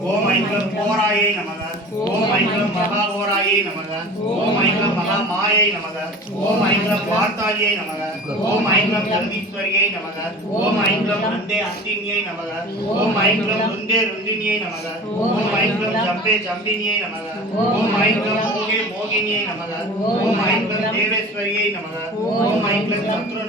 ஓம் ஐங்கம் கோராயை நமக. ஓம் ஐங்கம் மகாகோராயை நமக. ஓம் ஐங்கம் மகாமாயை நமக. ஓம் ஐங்கம் வார்த்தாயை நமக. ஓம் ஐங்கம் ஜகதீஸ்வரியை நமக. ஓம் ஐங்கம் அந்தே அந்தினியை நமக. ஓம் ஐங்கம் ருந்தே ருந்தினியை நமக. ஓம் ஐங்கம் ஜம்பே ஜம்பினியை நமக. ஓம் ஐங்கம் மோகே மோகினியை நமக. ஓம் ஐங்கம் தேவேஸ்வரியை நமக. ஓம் ஐங்கம் சத்ரு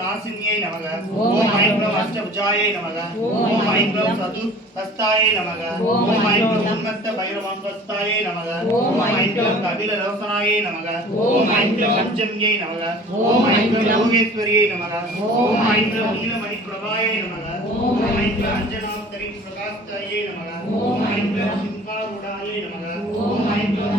நாசினியை நமக. ஓம் ஐங்கம் அஷ்டபுஜாயை நமக. ஓம் ஐங்கம் சது ஹஸ்தாயை நமக. ஓம் ஐங்கம் உன்மத்த பைரவம்பஸ்தாயை நமக. ஓம் ஐங்கம் கபில ரோசனாயை நமக. ஓம் ஐங்கம் பஞ்சம்யை நமக. ஓம் ஐங்கம் யோகேஸ்வரியை நமக. ஓம் ஐங்கம் நீலமணி பிரபாயை நமக. ஓம் ஐங்கம் அஞ்சனாந்தரி பிரகாஸ்தாயை நமக. ஓம் ஐங்கம் சிம்பாருடாயை நமக. ஓம் ஐங்கம்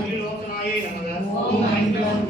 திரிலோசனாயை நமக. ஓம் ஐங்கம்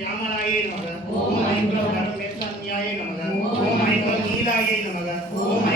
श्यामलायै नमः। ओम ऐं करुणेशान्याय नमः। ओम ऐं नीलायै नमः। ओम